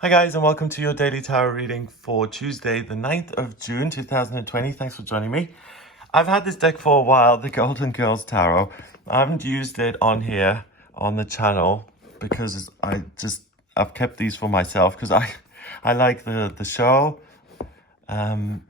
Hi guys, and welcome to your daily tarot reading for Tuesday, the 9th of June, 2020. Thanks for joining me. I've had this deck for a while, the Golden Girls Tarot. I haven't used it on here on the channel because I've kept these for myself because I like the show. And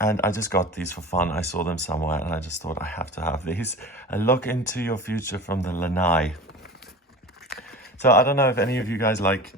I just got these for fun. I saw them somewhere and I just thought I have to have these. A look into your future from the Lanai. So I don't know if any of you guys like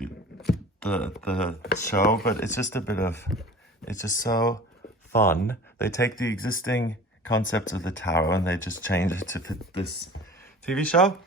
the show, but it's just it's just so fun. They take the existing concepts of the tarot and they just change it to fit this TV show.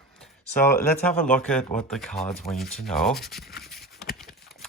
So let's have a look at what the cards want you to know.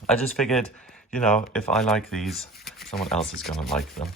I just figured, if I like these, someone else is gonna like them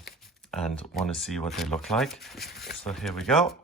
and want to see what they look like. So here we go.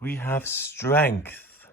We have Strength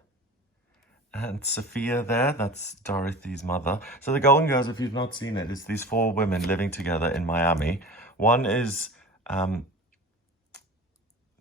and Sophia there. That's Dorothy's mother. So the Golden Girls, if you've not seen it, it's these four women living together in Miami. One is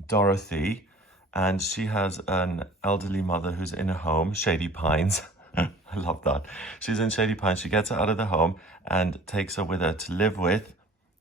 Dorothy, and she has an elderly mother who's in a home, Shady Pines. I love that. She's in Shady Pines. She gets her out of the home and takes her with her to live with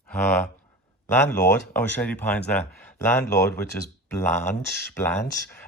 her landlord. Oh, Shady Pines there. Landlord, which is Blanche,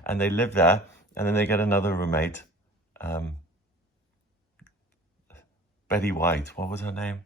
and they live there, and then they get another roommate, Betty White. What was her name?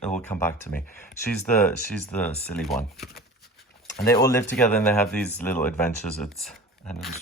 It will come back to me. She's the silly one, and they all live together and they have these little adventures. It's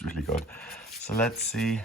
really good. So let's see.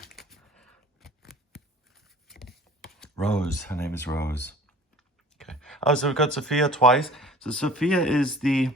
Rose. Her name is Rose. Okay. Oh, so we've got Sophia twice. So Sophia is the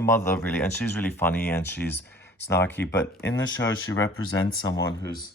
mother, really, and she's really funny and she's snarky, but in the show she represents someone who's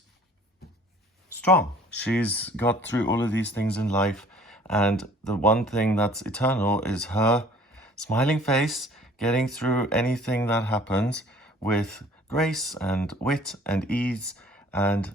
strong. She's got through all of these things in life, and the one thing that's eternal is her smiling face, getting through anything that happens with grace and wit and ease, and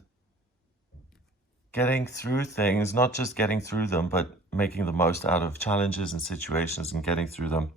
getting through things, not just getting through them, but making the most out of challenges and situations and getting through them.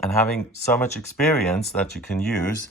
And having so much experience that you can use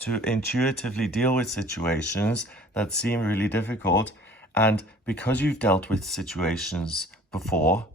to intuitively deal with situations that seem really difficult. And because you've dealt with situations before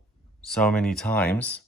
so many times,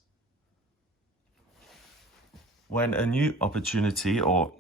when a new opportunity, or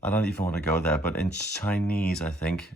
I don't even want to go there, but in Chinese, I think,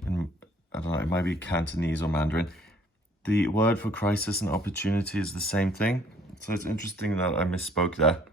I don't know, it might be Cantonese or Mandarin, the word for crisis and opportunity is the same thing. So it's interesting that I misspoke there.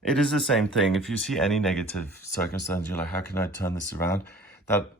It is the same thing. If you see any negative circumstance, you're like, how can I turn this around? That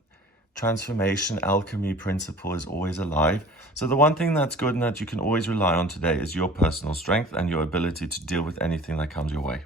transformation alchemy principle is always alive. So the one thing that's good and that you can always rely on today is your personal strength and your ability to deal with anything that comes your way.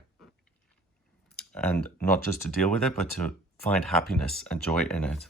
And not just to deal with it, but to find happiness and joy in it.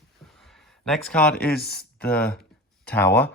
Next card is the Tower,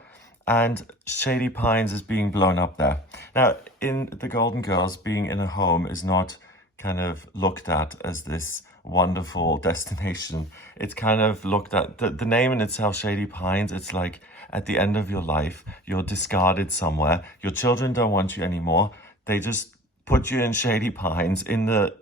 and Shady Pines is being blown up there. Now, in the Golden Girls, being in a home is not kind of looked at as this wonderful destination. It's kind of looked at, the name in itself, Shady Pines, it's like at the end of your life, you're discarded somewhere. Your children don't want you anymore. They just put you in Shady Pines in the,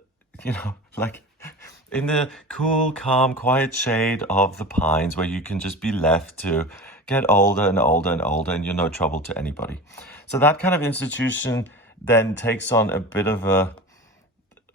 like in the cool, calm, quiet shade of the pines where you can just be left to get older and older and older and you're no trouble to anybody. So that kind of institution then takes on a bit of a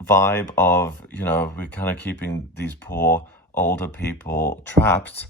vibe of, we're kind of keeping these poor older people trapped,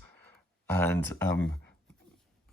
and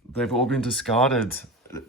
they've all been discarded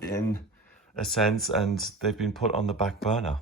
in a sense, and they've been put on the back burner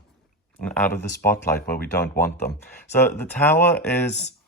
and out of the spotlight where we don't want them. So the Tower is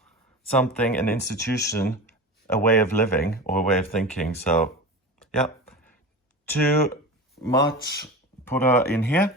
something, an institution, a way of living or a way of thinking. So yeah, too much put her in here.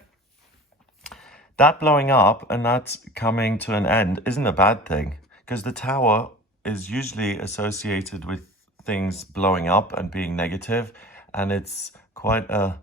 That blowing up and that's coming to an end isn't a bad thing, because the Tower is usually associated with things blowing up and being negative, and it's quite a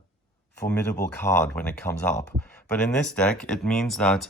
formidable card when it comes up. But in this deck, it means that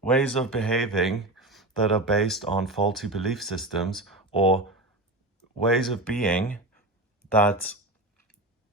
ways of behaving that are based on faulty belief systems or ways of being that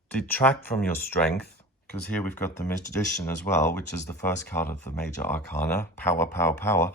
detract from your strength, because here we've got the Magician as well, which is the first card of the major arcana, power, power, power.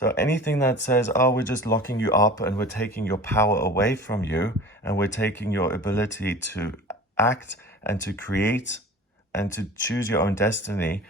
So anything that says, oh, we're just locking you up and we're taking your power away from you and we're taking your ability to act and to create and to choose your own destiny,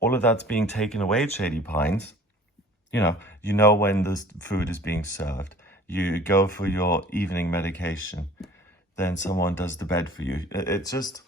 all of that's being taken away at Shady Pines. You know when the food is being served. You go for your evening medication. Then someone does the bed for you. It's just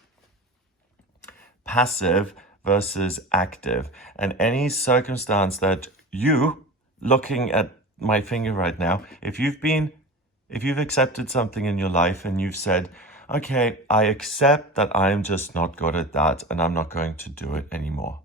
passive versus active. And any circumstance that you, looking at my finger right now, if you've accepted something in your life and you've said, okay, I accept that I am just not good at that and I'm not going to do it anymore.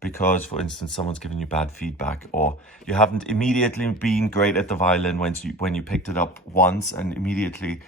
Because, for instance, someone's given you bad feedback, or you haven't immediately been great at the violin when you picked it up once and immediately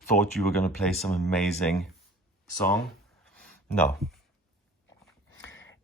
thought you were going to play some amazing song. No.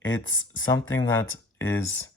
It's something that is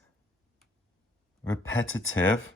repetitive.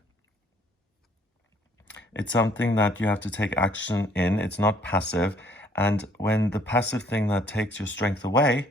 It's something that you have to take action in. It's not passive. And when the passive thing that takes your strength away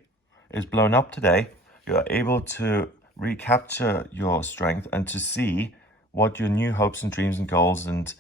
is blown up today, you're able to recapture your strength and to see what your new hopes and dreams and goals and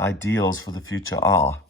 ideals for the future are.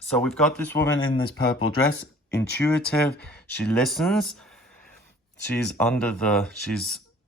So we've got this woman in this purple dress, intuitive. She listens. She's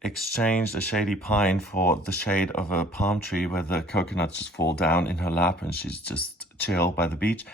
exchanged a shady pine for the shade of a palm tree where the coconuts just fall down in her lap and she's just chill by the beach.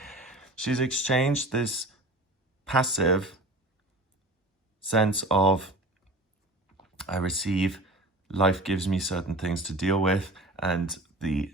She's exchanged this passive sense of, I receive, life gives me certain things to deal with, and the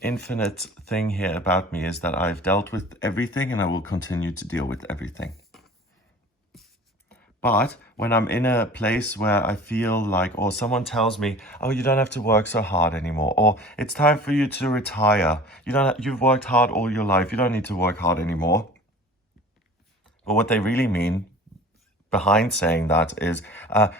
infinite thing here about me is that I've dealt with everything and I will continue to deal with everything. But when I'm in a place where I feel like, or someone tells me, oh, you don't have to work so hard anymore, or it's time for you to retire. You've worked hard all your life. You don't need to work hard anymore. But what they really mean behind saying that is,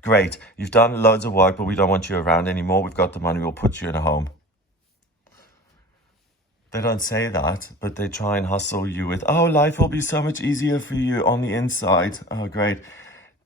great, you've done loads of work, but we don't want you around anymore. We've got the money. We'll put you in a home. They don't say that, but they try and hustle you with, oh, life will be so much easier for you on the inside. Oh, great.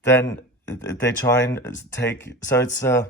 Then they try and take, so it's a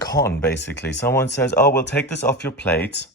con, basically. Someone says, oh, we'll take this off your plate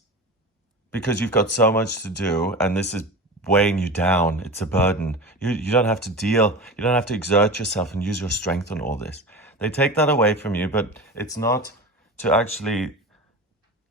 because you've got so much to do and this is weighing you down. It's a burden. You don't have to deal. You don't have to exert yourself and use your strength on all this. They take that away from you, but it's not to actually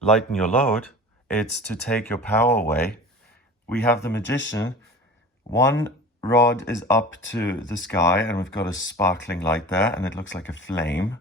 lighten your load. It's to take your power away. We have the magician. One rod is up to the sky and we've got a sparkling light there and it looks like a flame.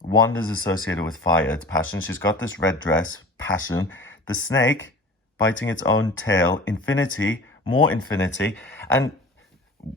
Wand is associated with fire. It's passion. She's got this red dress, passion. The snake biting its own tail, infinity, more infinity. And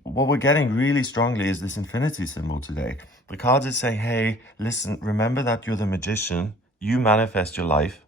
what we're getting really strongly is this infinity symbol today. The cards is saying, hey, listen, remember that you're the magician. You manifest your life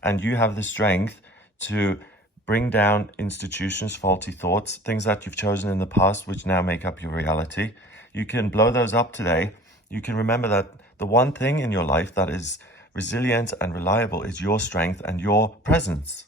and you have the strength to bring down institutions, faulty thoughts, things that you've chosen in the past, which now make up your reality. You can blow those up today. You can remember that the one thing in your life that is resilient and reliable is your strength and your presence.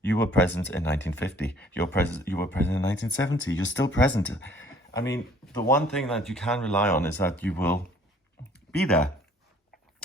You were present in 1950. You were present in 1970. You're still present. I mean, the one thing that you can rely on is that you will be there.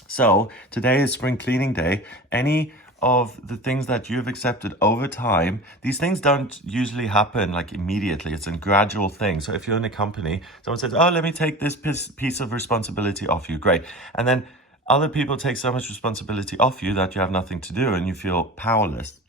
So today is spring cleaning day. Any of the things that you've accepted over time, these things don't usually happen like immediately. It's a gradual thing. So if you're in a company, someone says, oh, let me take this piece of responsibility off you. Great. And then other people take so much responsibility off you that you have nothing to do and you feel powerless.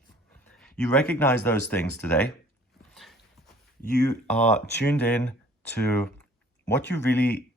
You recognize those things today. You are tuned in to what you really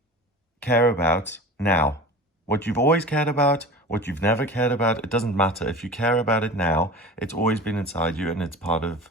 care about now. What you've always cared about, what you've never cared about, it doesn't matter. If you care about it now, it's always been inside you and it's part of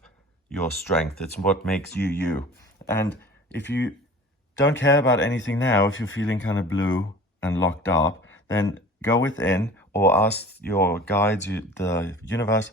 your strength. It's what makes you you. And if you don't care about anything now, if you're feeling kind of blue and locked up, then go within or ask your guides, the universe,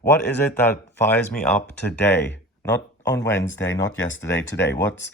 what is it that fires me up today? Not on Wednesday, not yesterday, today. What's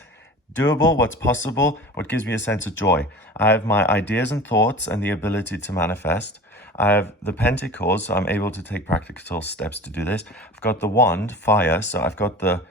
doable, what's possible, what gives me a sense of joy? I have my ideas and thoughts and the ability to manifest. I have the pentacles, so I'm able to take practical steps to do this. I've got the wand, fire, so I've got the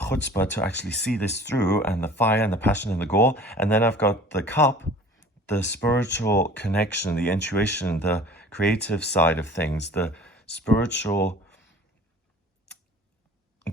chutzpah to actually see this through, and the fire and the passion and the goal. And then I've got the cup, the spiritual connection, the intuition, the creative side of things, the spiritual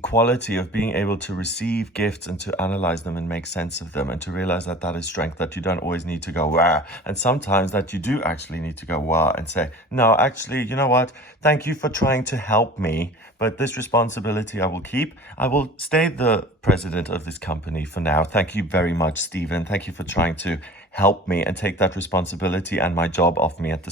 quality of being able to receive gifts and to analyze them and make sense of them, and to realize that that is strength, that you don't always need to go wow, and sometimes that you do actually need to go wow and say, no, actually, you know what, thank you for trying to help me, but this responsibility I will keep. I will stay the president of this company for now. Thank you very much, Stephen. Thank you for trying to help me and take that responsibility and my job off me at the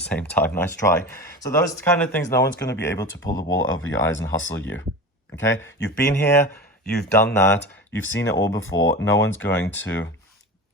same time. Nice try. So those kind of things, no one's going to be able to pull the wool over your eyes and hustle you. Okay, you've been here, you've done that, you've seen it all before. No one's going to,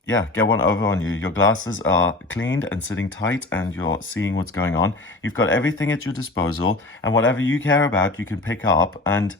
get one over on you. Your glasses are cleaned and sitting tight, and you're seeing what's going on. You've got everything at your disposal, and whatever you care about, you can pick up and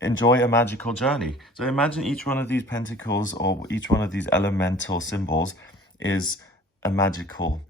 enjoy a magical journey. So imagine each one of these pentacles or each one of these elemental symbols is a magical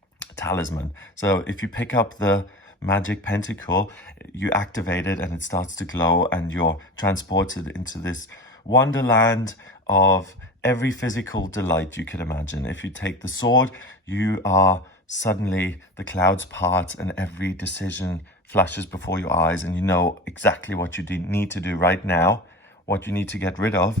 talisman. So if you pick up the magic pentacle, you activate it and it starts to glow, and you're transported into this wonderland of every physical delight you could imagine. If you take the sword, you are suddenly, the clouds part and every decision flashes before your eyes, and you know exactly what you need to do right now, what you need to get rid of,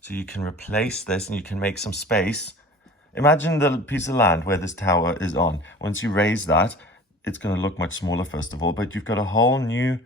so you can replace this and you can make some space. Imagine the piece of land where this tower is on. Once you raise that, it's going to look much smaller, first of all, but you've got a whole new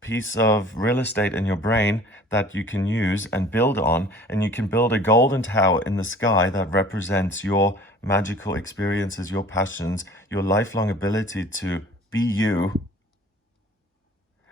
piece of real estate in your brain that you can use and build on, and you can build a golden tower in the sky that represents your magical experiences, your passions, your lifelong ability to be you.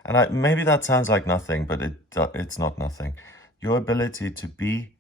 And maybe that sounds like nothing, but it's not nothing. Your ability to be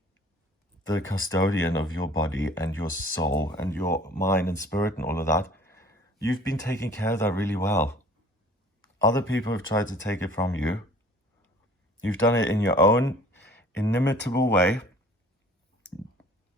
the custodian of your body and your soul and your mind and spirit and all of that, you've been taking care of that really well. Other people have tried to take it from you. You've done it in your own inimitable way,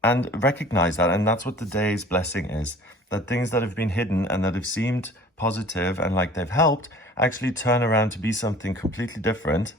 and recognize that. And that's what the day's blessing is, that things that have been hidden and that have seemed positive and like they've helped actually turn around to be something completely different.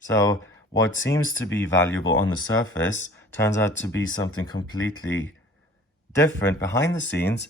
So what seems to be valuable on the surface turns out to be something completely different behind the scenes.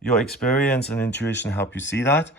Your experience and intuition help you see that.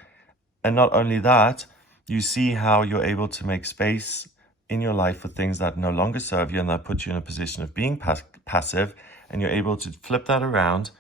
And not only that, you see how you're able to make space in your life for things that no longer serve you and that put you in a position of being passive. And you're able to flip that around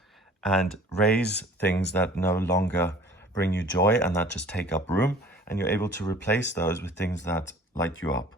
and raise things that no longer bring you joy and that just take up room. And you're able to replace those with things that light you up.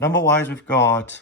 Number-wise, we've got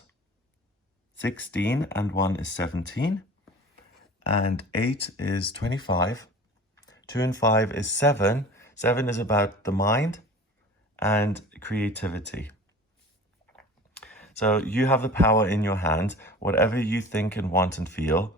16 and 1 is 17. And 8 is 25. 2 and 5 is 7. 7 is about the mind and creativity. So you have the power in your hand. Whatever you think and want and feel,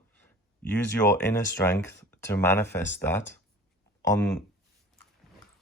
use your inner strength to manifest that on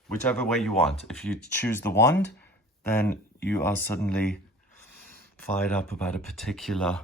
whichever way you want. If you choose the wand, then you are suddenly fired up about a particular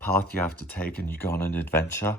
path you have to take, and you go on an adventure,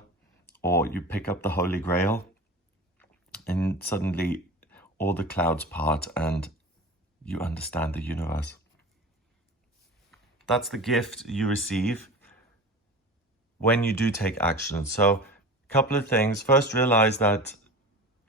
or you pick up the Holy Grail and suddenly all the clouds part and you understand the universe. That's the gift you receive when you do take action. So a couple of things. First, realize that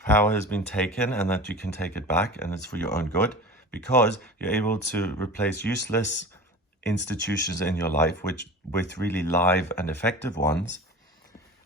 power has been taken and that you can take it back, and it's for your own good, because you're able to replace useless institutions in your life with really live and effective ones.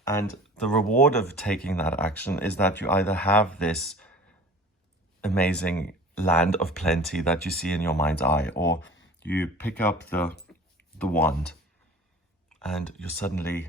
And the reward of taking that action is that you either have this amazing land of plenty that you see in your mind's eye, or you pick up the wand and you're suddenly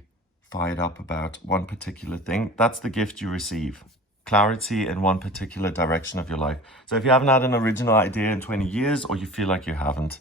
fired up about one particular thing. That's the gift you receive. Clarity in one particular direction of your life. So if you haven't had an original idea in 20 years, or you feel like you haven't,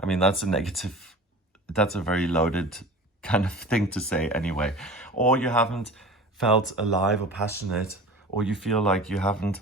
I mean, that's a very loaded kind of thing to say anyway. Or you haven't felt alive or passionate, or you feel like you haven't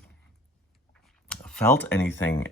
felt anything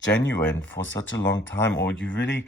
genuine for such a long time, or you really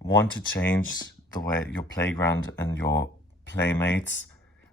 want to change the way your playground and your playmates,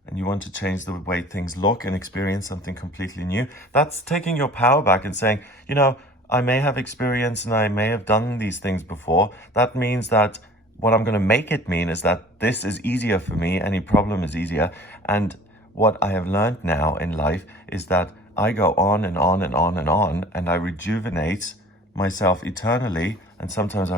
and you want to change the way things look and experience something completely new. That's taking your power back and saying, you know, I may have experience and I may have done these things before. That means that what I'm going to make it mean is that this is easier for me, any problem is easier. And what I have learned now in life is that I go on and on and on and on, and I rejuvenate myself eternally. And sometimes I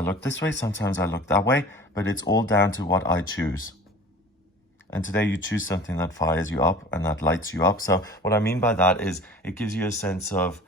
look this way, sometimes I look that way, but it's all down to what I choose. And today you choose something that fires you up and that lights you up. So what I mean by that is it gives you a sense of,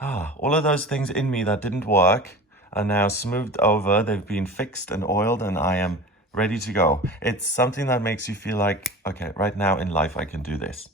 all of those things in me that didn't work are now smoothed over. They've been fixed and oiled, and I am ready to go. It's something that makes you feel like, okay, right now in life, I can do this.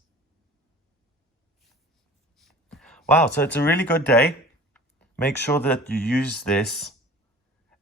Wow, so it's a really good day. Make sure that you use this.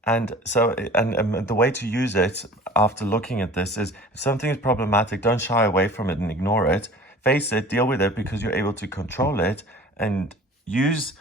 And so, and the way to use it after looking at this is, if something is problematic, don't shy away from it and ignore it. Face it, deal with it, because you're able to control it, and use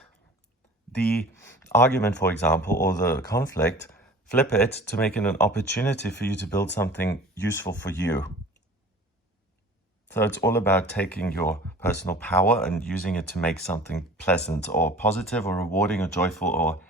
the argument, for example, or the conflict, flip it to make it an opportunity for you to build something useful for you. So it's all about taking your personal power and using it to make something pleasant or positive or rewarding or joyful or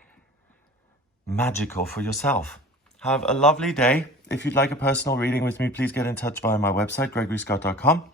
magical for yourself. Have a lovely day. If you'd like a personal reading with me, please get in touch via my website, gregoryscott.com.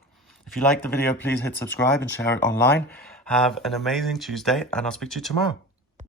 If you like the video, please hit subscribe and share it online. Have an amazing Tuesday, and I'll speak to you tomorrow.